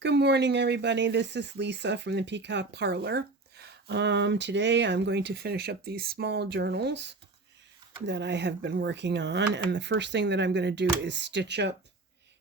Good morning, everybody. This is Lisa from the Peacock Parlor. Today I'm going to finish up these small journals that I have been working on. And the first thing that I'm going to do is stitch up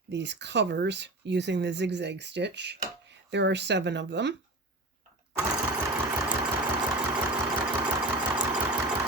these covers using the zigzag stitch. There are 7 of them.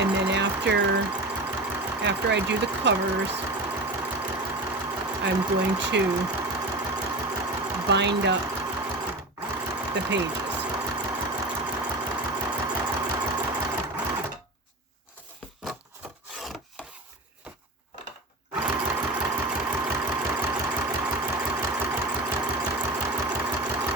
And then after I do the covers, I'm going to bind up the pages.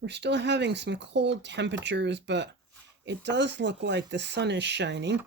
We're still having some cold temperatures, but it does look like the sun is shining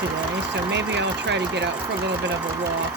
today, so maybe I'll try to get out for a little bit of a walk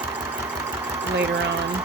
later on.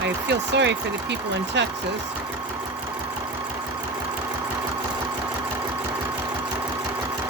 I feel sorry for the people in Texas.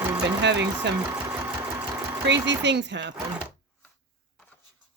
We've been having some crazy things happen,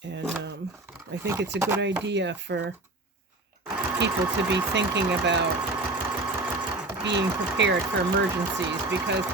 and I think it's a good idea for people to be thinking about being prepared for emergencies, because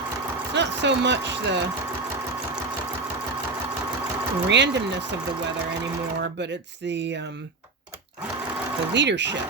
it's not so much the randomness of the weather anymore, but it's the leadership.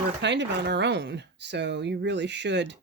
We're kind of on our own, so you really should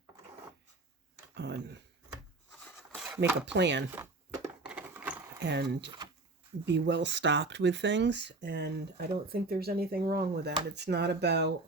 make a plan and be well stocked with things. And I don't think there's anything wrong with that. It's not about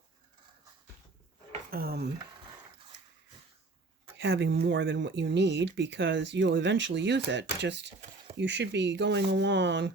having more than what you need, because you'll eventually use it. Just you should be going along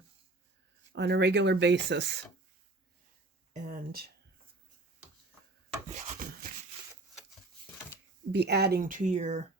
on a regular basis and be adding to your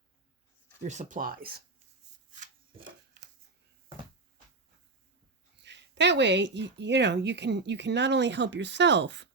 supplies. That way, you can not only help yourself,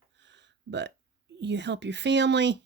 but you help your family,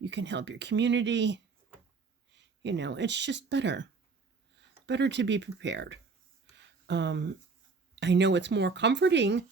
you can help your community. It's just better to be prepared. I know it's more comforting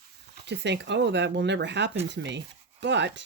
to think, oh, that will never happen to me, but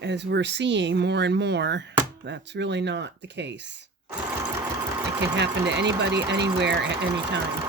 as we're seeing more and more, that's really not the case. It can happen to anybody, anywhere, at any time.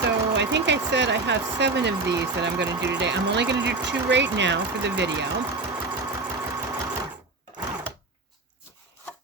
So I think I said I have 7 of these that I'm going to do today. I'm only going to do 2 right now for the video.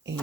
And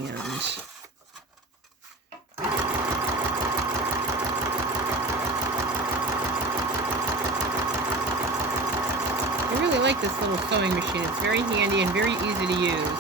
I really like this little sewing machine. It's very handy and very easy to use.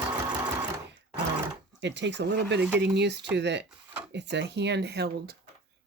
It takes a little bit of getting used to that it's a handheld.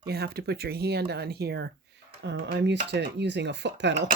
You have to put your hand on here. I'm used to using a foot pedal.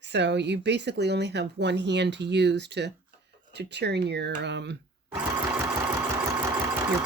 So you basically only have one hand to use to turn your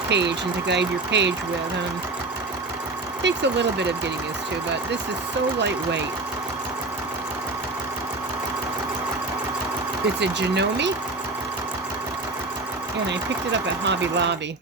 page and to guide your page with. It takes a little bit of getting used to, but this is so lightweight. It's a Janome, and I picked it up at Hobby Lobby.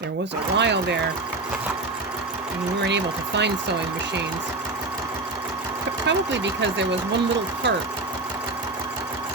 There was a while there and we weren't able to find sewing machines, probably because there was one little part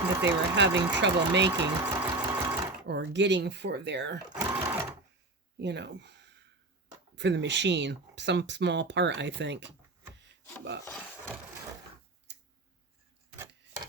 that they were having trouble making or getting for their, for the machine. Some small part, I think. But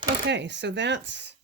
okay, so that's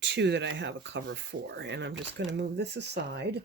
2 that I have a cover for, and I'm just going to move this aside.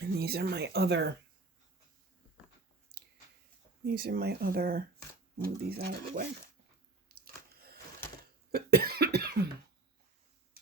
And these are my other, move these out of the way.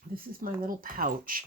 This is my little pouch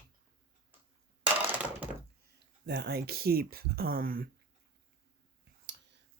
that I keep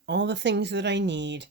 all the things that I need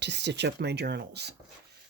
to stitch up my journals.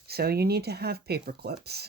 So you need to have paper clips.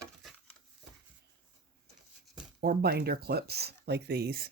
or binder clips like these.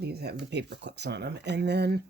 These have the paper clips on them. And then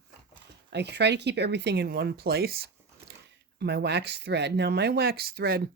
I try to keep everything in one place. My wax thread. Now my wax thread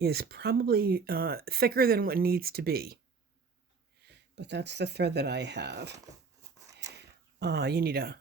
is probably thicker than what needs to be. But that's the thread that I have. You need a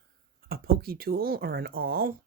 pokey tool or an awl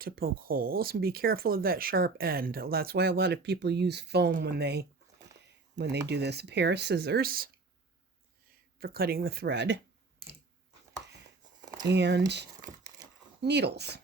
to poke holes, and be careful of that sharp end. That's why a lot of people use foam when they do this. A pair of scissors for cutting the thread, and needles.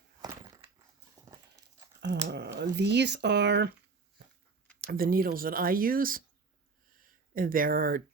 These are the needles that I use. And there are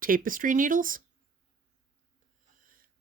tapestry needles.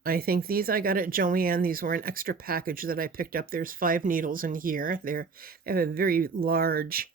I think these I got at Joann. These were an extra package that I picked up. There's 5 needles in here. They have a very large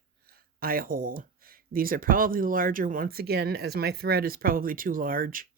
eye hole. These are probably larger, once again, as my thread is probably too large.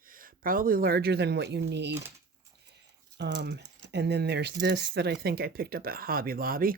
Probably larger than what you need. And then there's this that I think I picked up at Hobby Lobby.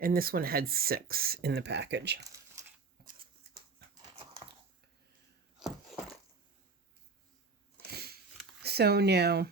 And this one had 6 in the package. So now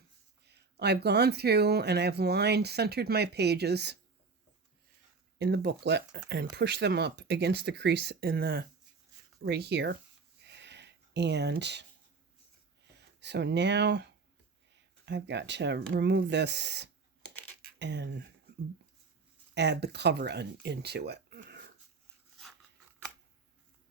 I've gone through and I've centered my pages in the booklet and pushed them up against the crease in the right here. And so now I've got to remove this and add the cover into it.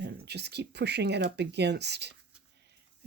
And just keep pushing it up against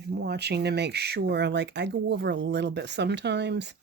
and watching to make sure, like I go over a little bit sometimes.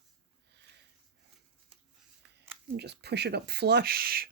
And just push it up flush.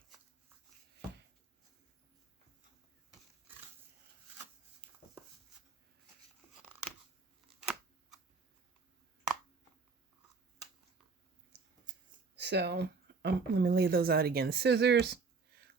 So let me lay those out again. Scissors,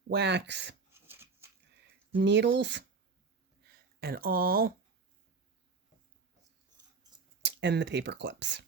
wax, needles, and awl, and the paper clips.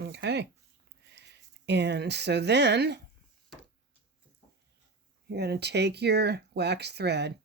Okay. And so then you're going to take your wax thread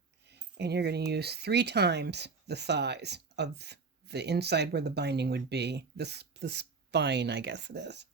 and you're going to use 3 times the size of the inside where the binding would be. The spine, I guess it is.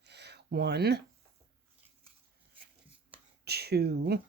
1, 2,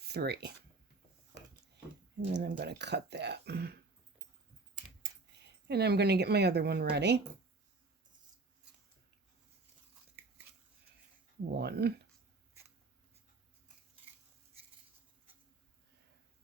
3. And then I'm going to cut that. And I'm going to get my other one ready. 1,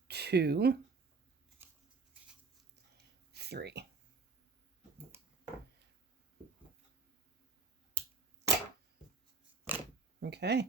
2, 3. Okay.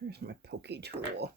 Here's my pokey tool.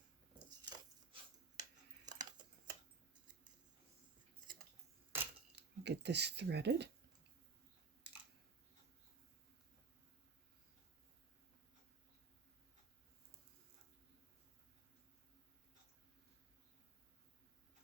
Get this threaded.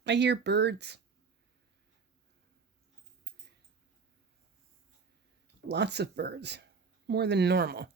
I hear birds. Lots of birds, more than normal.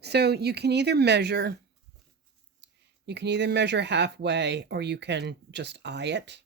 So you can either measure halfway, or you can just eye it.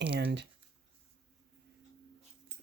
And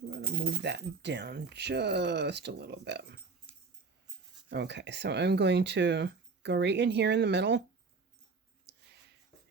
I'm going to move that down just a little bit. Okay, so I'm going to go right in here in the middle.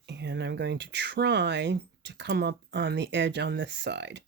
And I'm going to try to come up on the edge on this side.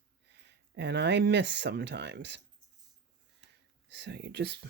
And I miss sometimes. So you just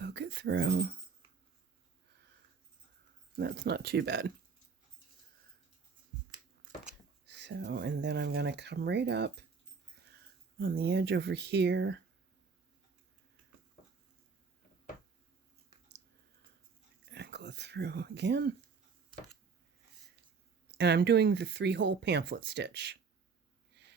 poke it through. That's not too bad. So, and then I'm going to come right up on the edge over here. And go through again. And I'm doing the 3-hole pamphlet stitch.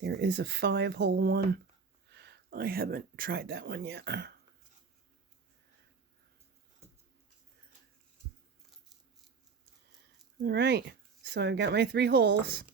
There is a 5-hole one I haven't tried that one yet. All right, so I've got my 3 holes.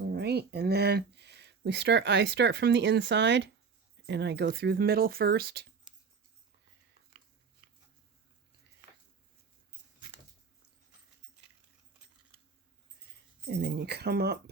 All right, and then I start from the inside and I go through the middle first. And then you come up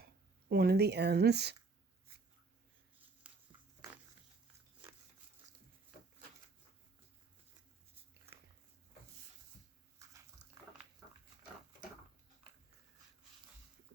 one of the ends.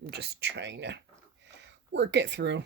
I'm just trying to work it through.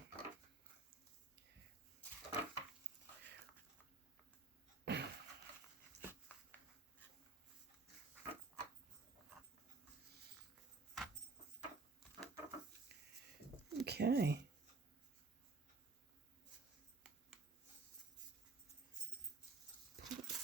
Okay.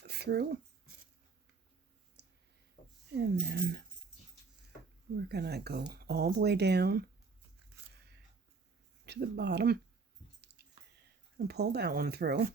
Through. And then we're gonna go all the way down to the bottom and pull that one through.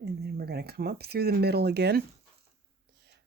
And then we're going to come up through the middle again.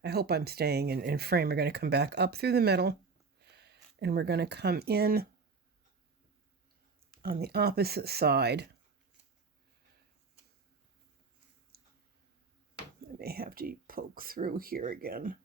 I hope I'm staying in frame. We're going to come back up through the middle and we're going to come in on the opposite side. I may have to poke through here again.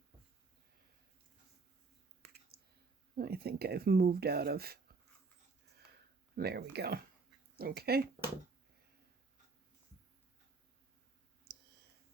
I think I've moved out of. There we go. Okay.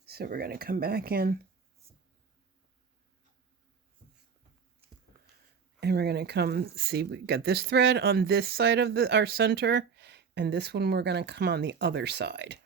So we're going to come back in. And we're going to come, see, we got this thread on this side of our center, and this one we're going to come on the other side.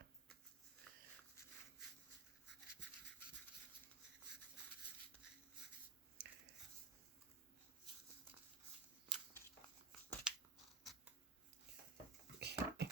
Okay.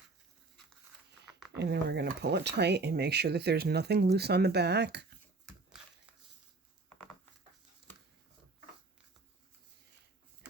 And then we're going to pull it tight and make sure that there's nothing loose on the back.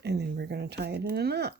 And then we're going to tie it in a knot.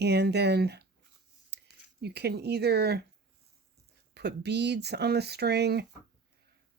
And then you can either put beads on the string,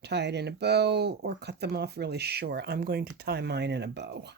tie it in a bow, or cut them off really short. I'm going to tie mine in a bow.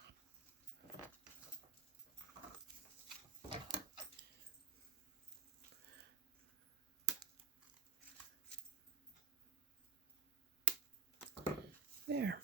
There.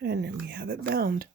And then we have it bound.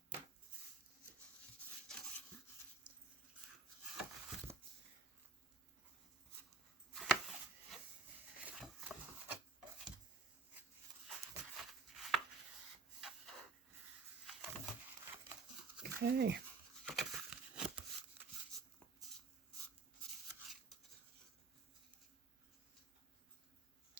Okay.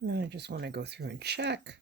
And then I just want to go through and check.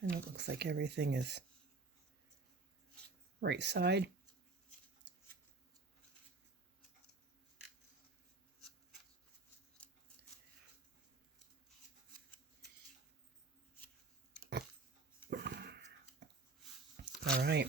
And it looks like everything is right side. All right.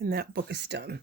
And that book is done.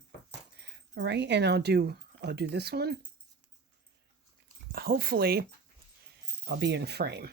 All right, and I'll do this one. Hopefully, I'll be in frame.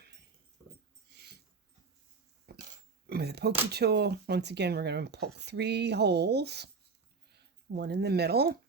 With a pokey tool, once again, we're going to poke 3 holes, one in the middle.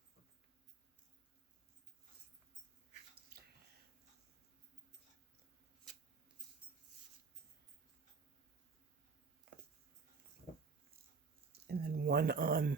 And then one on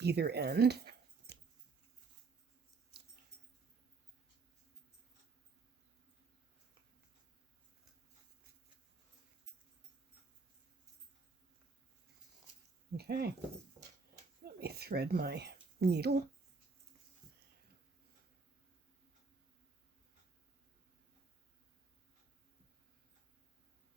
either end. Okay, let me thread my needle.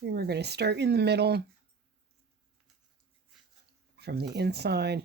And we're going to start in the middle from the inside.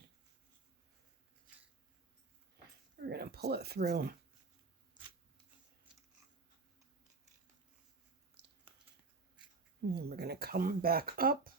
We're going to pull it through. And then we're going to come back up.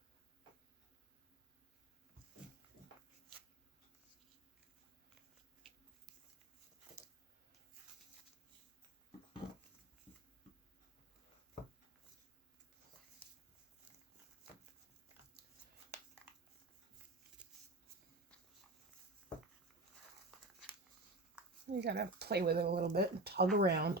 You gotta play with it a little bit and tug around.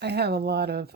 I have a lot of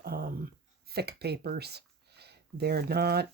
thick papers. They're not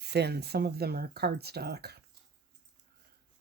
thin. Some of them are cardstock.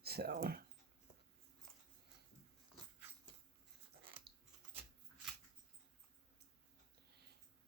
So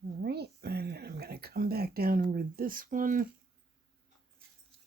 all right, and I'm going to come back down over this one,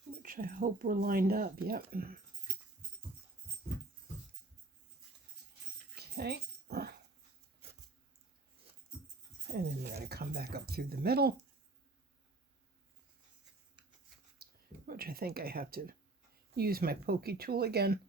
which I hope we're lined up. Yep. Okay. And then we're going to come back up through the middle, which I think I have to use my pokey tool again.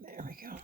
There we go.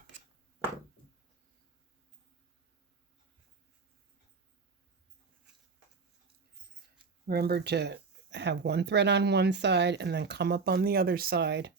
Remember to have one thread on one side and then come up on the other side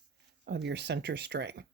of your center string.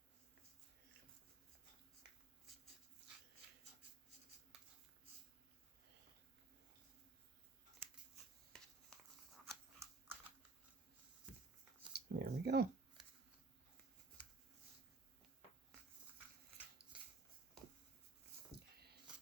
There we go.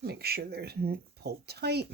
Make sure there's pulled tight.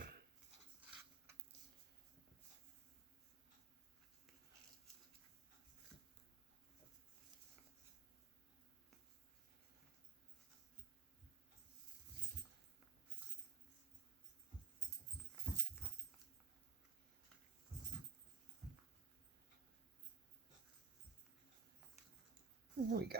There we go.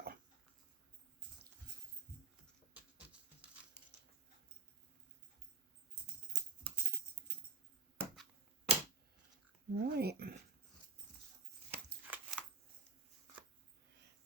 All right.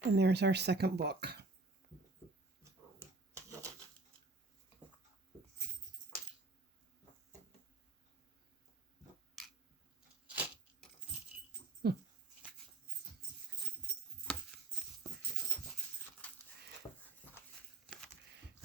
And there's our second book.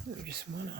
We just want to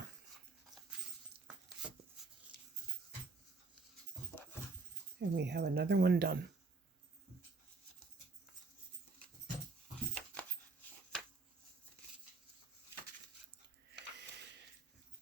and we have another one done.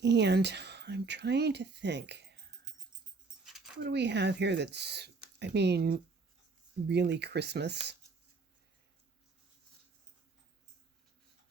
And I'm trying to think, what do we have here that's, I mean, really Christmas?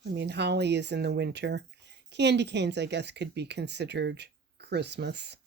I mean, holly is in the winter. Candy canes, I guess, could be considered Christmas.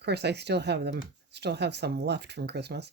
Of course, I still have them, still have some left from Christmas.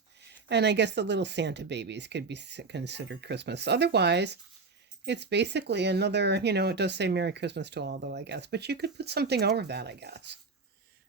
And I guess the little Santa babies could be considered Christmas. Otherwise, it's basically another, you know, it does say Merry Christmas to all, though, I guess. But you could put something over that, I guess.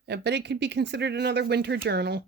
But it could be considered another winter journal.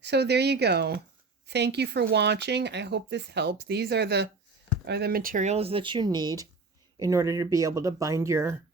So there you go. Thank you for watching. I hope this helps. These are the materials that you need in order to be able to bind your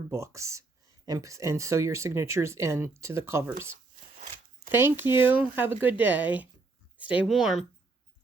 books and sew your signatures into the covers. Thank you. Have a good day. Stay warm.